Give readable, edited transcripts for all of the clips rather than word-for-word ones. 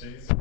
Sí, sí.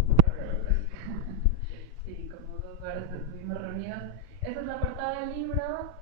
Sí, como 2 horas estuvimos reunidos. Esa es la portada del libro.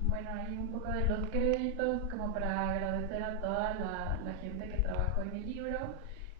Bueno, hay un poco de los créditos como para agradecer a toda la gente que trabajó en el libro.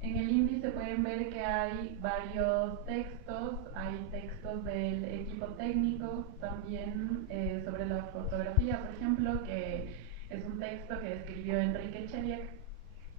En el índice pueden ver que hay varios textos, hay textos del equipo técnico, también sobre la fotografía, por ejemplo, que es un texto que escribió Enrique Cheriak,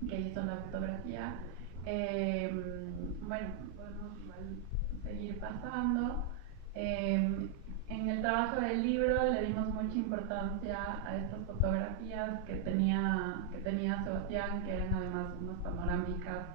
que hizo la fotografía. Bueno, podemos igual seguir pasando. En el trabajo del libro le dimos mucha importancia a estas fotografías que tenía Sebastián, que eran además unas panorámicas.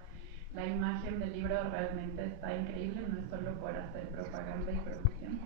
La imagen del libro realmente está increíble, no es solo por hacer propaganda y promoción.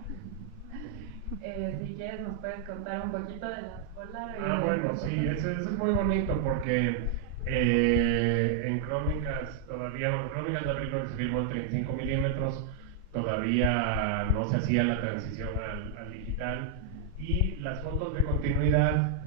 Si quieres nos puedes contar un poquito de las Polaroid. Bueno, sí, eso es muy bonito porque en Crónicas todavía, bueno, Crónicas la película que se filmó en 35 milímetros, todavía no se hacía la transición al digital y las fotos de continuidad,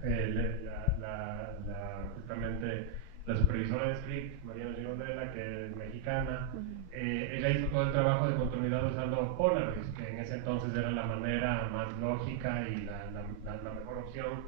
justamente la supervisora de script, Mariana Girondela, que es mexicana, ella hizo todo el trabajo de continuidad usando Polaroid, que en ese entonces era la manera más lógica y la mejor opción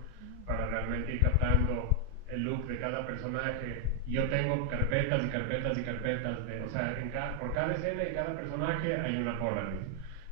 para realmente ir captando el look de cada personaje. Yo tengo carpetas y carpetas y carpetas, o sea, por cada escena y cada personaje hay una Polaroid.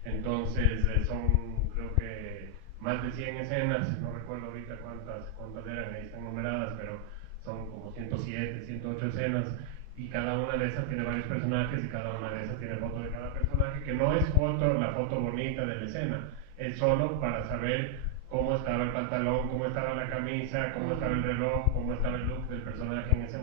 Entonces son, creo que más de 100 escenas, no recuerdo ahorita cuántas eran, ahí están numeradas, pero son como 107, 108 escenas y cada una de esas tiene varios personajes y cada una de esas tiene foto de cada personaje, que no es la foto bonita de la escena, es solo para saber cómo estaba el pantalón, cómo estaba la camisa, cómo estaba el reloj, cómo estaba el look del personaje en ese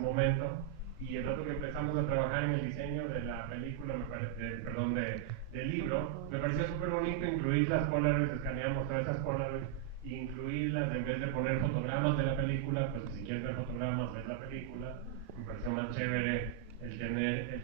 momento. Y el rato que empezamos a trabajar en el diseño de la película, del libro, me pareció súper bonito incluir las Polaroids, escaneamos todas esas Polaroids, e incluirlas en vez de poner fotogramas de la película, pues si quieres ver fotogramas, ves la película. Me pareció más chévere el tener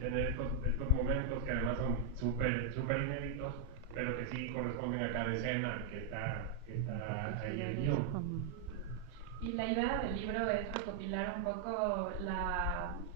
estos momentos que además son súper inéditos, pero que sí corresponden a cada escena que está ahí en el guión. Y la idea del libro es recopilar un poco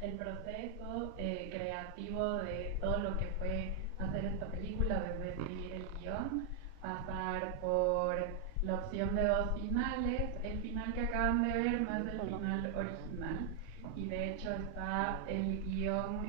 el proceso creativo de todo lo que fue hacer esta película, desde escribir el guión, pasar por la opción de 2 finales. El final que acaban de ver no es el final original, y de hecho está el guión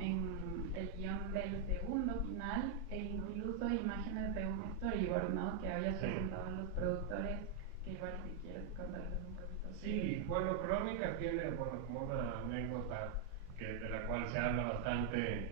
del segundo final e incluso imágenes de un storyboard, ¿no? Que habías presentado a los productores, que igual si quieres contarles un poquito. Sí, bueno, Crónicas tiene, bueno, como una anécdota de la cual se habla bastante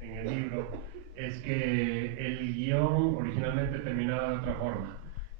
en el libro, es que el guión originalmente terminaba de otra forma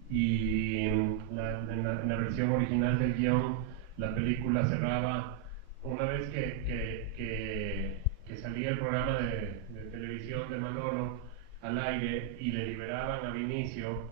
y en la versión original del guión la película cerraba una vez que salía el programa de televisión de Manolo al aire y le liberaban a Vinicio.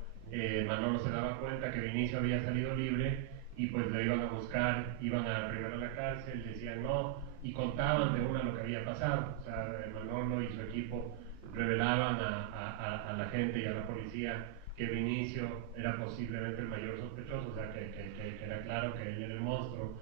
Manolo se daba cuenta que Vinicio había salido libre y pues lo iban a buscar, iban primero a la cárcel, decían no, y contaban de una lo que había pasado. O sea, Manolo y su equipo revelaban a la gente y a la policía que Vinicio era posiblemente el mayor sospechoso, o sea, que era claro que él era el monstruo.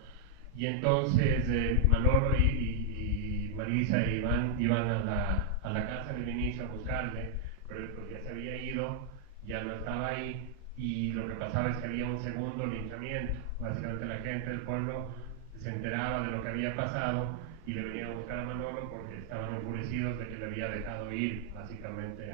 Y entonces Manolo y Marisa e Iván iban a la casa de Vinicio a buscarle, pero él pues ya se había ido, ya no estaba ahí, y lo que pasaba es que había un segundo linchamiento. Básicamente la gente del pueblo se enteraba de lo que había pasado y le venían a buscar a Manolo porque estaban enfurecidos de que le había dejado ir básicamente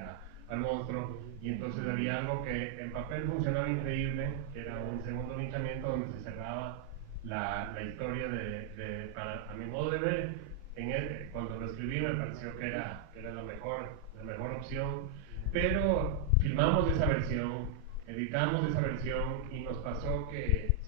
al monstruo, y entonces había algo que en papel funcionaba increíble, que era un segundo linchamiento donde se cerraba la historia a mi modo de ver, cuando lo escribí me pareció que era la mejor opción, pero filmamos esa versión, editamos esa versión y nos pasó que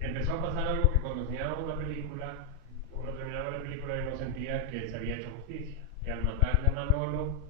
empezó a pasar algo que cuando enseñábamos la película, uno terminaba la película y no sentía que se había hecho justicia, que al matarle a Manolo,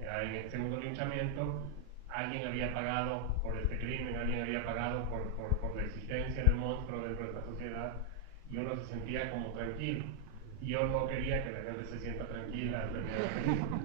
en el segundo linchamiento, alguien había pagado por este crimen, alguien había pagado por la existencia del monstruo dentro de esta sociedad, y uno se sentía como tranquilo. Y yo no quería que la gente se sienta tranquila al terminar la película.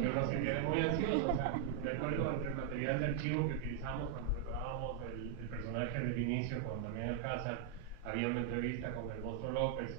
Que uno se quede muy ansioso. O sea, me acuerdo entre el material de archivo que utilizamos cuando preparábamos el personaje de Vinicio con Damián Alcázar, había una entrevista con el monstruo López,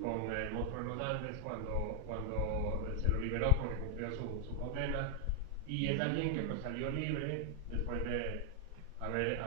con el monstruo de los Andes, cuando su condena, y es alguien que pues salió libre después de haber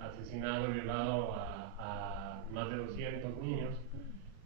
asesinado y violado a más de 200 niños,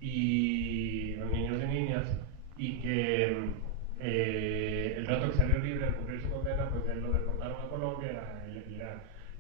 y niños y niñas, y que el rato que salió libre al cumplir su condena, pues él lo deportaron a Colombia,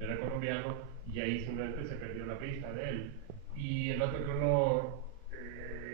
era colombiano, y ahí simplemente se perdió la pista de él. Y el rato que uno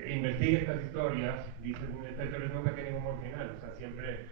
investiga estas historias, dicen, estas historias nunca tienen un buen final, o sea, siempre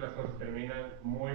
las cosas terminan muy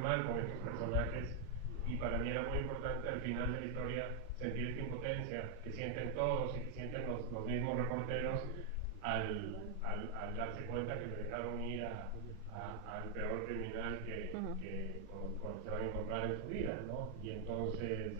mal con estos personajes, y para mí era muy importante al final de la historia sentir esta impotencia que sienten todos y que sienten los mismos reporteros al darse cuenta que le dejaron ir al peor criminal con se van a encontrar en su vida, ¿no? Y entonces,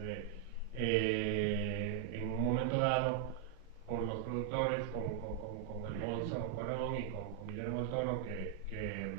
en un momento dado, con los productores, con Alfonso Cuarón y con Guillermo del Toro, que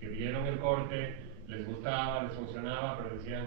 vieron el corte, les gustaba, les funcionaba, pero decían,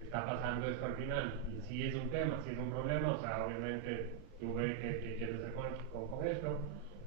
está pasando esto al final, y sí es un tema, sí es un problema, o sea, obviamente tuve que hacer con esto,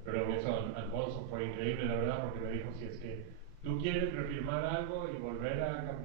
pero en eso Alfonso fue increíble, la verdad, porque me dijo, si es que tú quieres refirmar algo y volver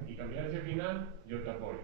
y cambiar ese final, yo te apoyo,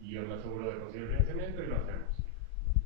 y yo me aseguro de conseguir financiamiento y lo hacemos.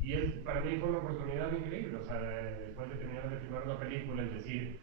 Y para mí fue una oportunidad increíble, o sea, después de terminar de filmar una película, es decir,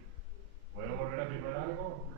¿puedo volver a filmar algo?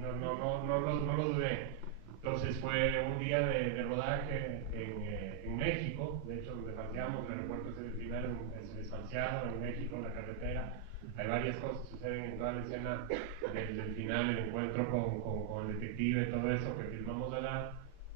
No lo dudé. Entonces fue un día de rodaje en México, de hecho donde falseamos, el aeropuerto es el final, es desfalseado en México, en la carretera. Hay varias cosas que suceden en toda la escena del final, el encuentro con el detective, todo eso que filmamos allá,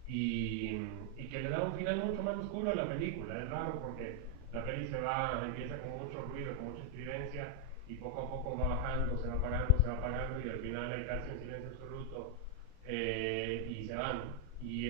y que le da un final mucho más oscuro a la película. Es raro porque la peli empieza con mucho ruido, con mucha estridencia, y poco a poco va bajando, se va apagando, y al final hay casi un silencio absoluto, y se van. Y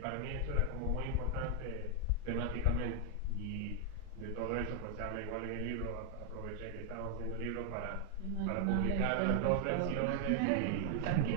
para mí eso era como muy importante temáticamente, y de todo eso pues se habla igual en el libro. Aproveché que estábamos haciendo el libro para publicar las dos versiones y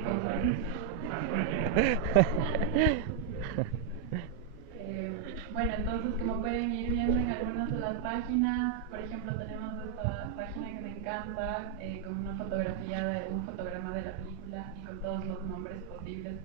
bueno, entonces como pueden ir viendo en algunas de las páginas, por ejemplo tenemos esta página que me encanta, con una fotografía de un fotograma de la película y con todos los nombres posibles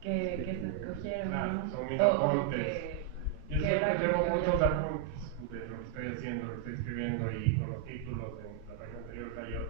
que se escogieron, ¿no? Son mis apuntes. Yo que siempre era llevo como muchos apuntes de lo que estoy haciendo, lo que estoy escribiendo, y con los títulos en la página anterior salió.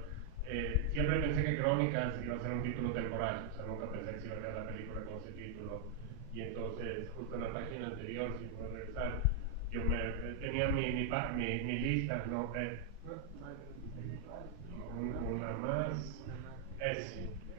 Siempre pensé que Crónicas iba a ser un título temporal, o sea, nunca pensé que se iba a quedar la película con ese título. Y entonces, justo en la página anterior, si puedo regresar, tenía mi lista, ¿no? Una más.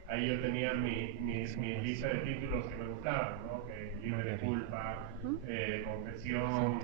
Ahí yo tenía mi lista de títulos que me gustaban, ¿no? Que Libre de Culpa, Confesión,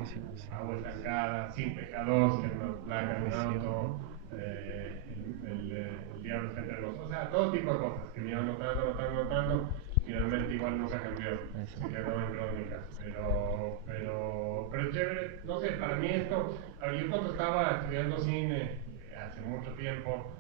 Agua Estancada, Sin Pecados, que era una placa de un auto, el Diablo está entre nosotros, o sea, todo tipo de cosas que me iba anotando. Finalmente igual nunca cambió, se quedó en Crónicas, pero es chévere, no sé, para mí esto, a ver, yo cuando estaba estudiando cine hace mucho tiempo,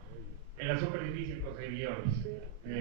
era súper difícil conseguir guiones. Yo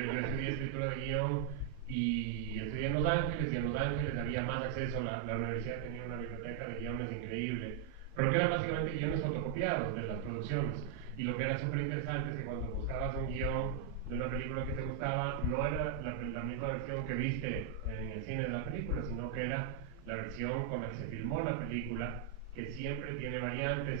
estudié escritura de guión y estudié en Los Ángeles, y en Los Ángeles había más acceso, la universidad tenía una biblioteca de guiones increíble, pero que eran básicamente guiones fotocopiados de las producciones. Y lo que era súper interesante es que cuando buscabas un guión de una película que te gustaba, no era la misma versión que viste en el cine de la película, sino que era la versión con la que se filmó la película, que siempre tiene variantes,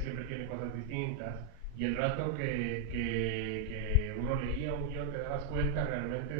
siempre tiene cosas distintas. Y el rato que uno leía un guión te dabas cuenta realmente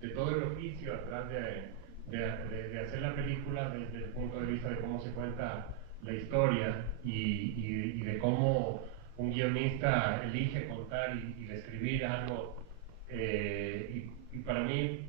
de todo el oficio atrás de hacer la película, desde el punto de vista de cómo se cuenta la historia, y de cómo un guionista elige contar y describir algo. Y para mí,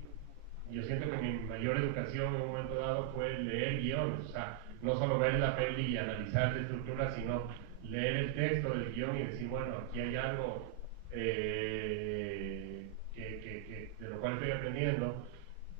yo siento que mi mayor educación en un momento dado fue leer guiones, o sea, no solo ver la peli y analizar la estructura, sino leer el texto del guión y decir, bueno, aquí hay algo de lo cual estoy aprendiendo.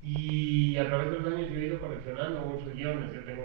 Y a través de los años yo he ido coleccionando muchos guiones. Yo tengo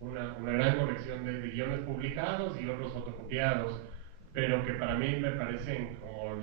una gran colección de guiones publicados y otros fotocopiados, pero que para mí me parecen como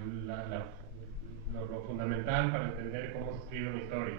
lo fundamental para entender cómo se escribe una historia.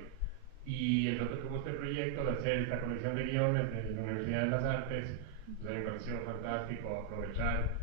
Y el rato que hubo este proyecto de hacer esta colección de guiones de la Universidad de las Artes, pues me pareció fantástico aprovechar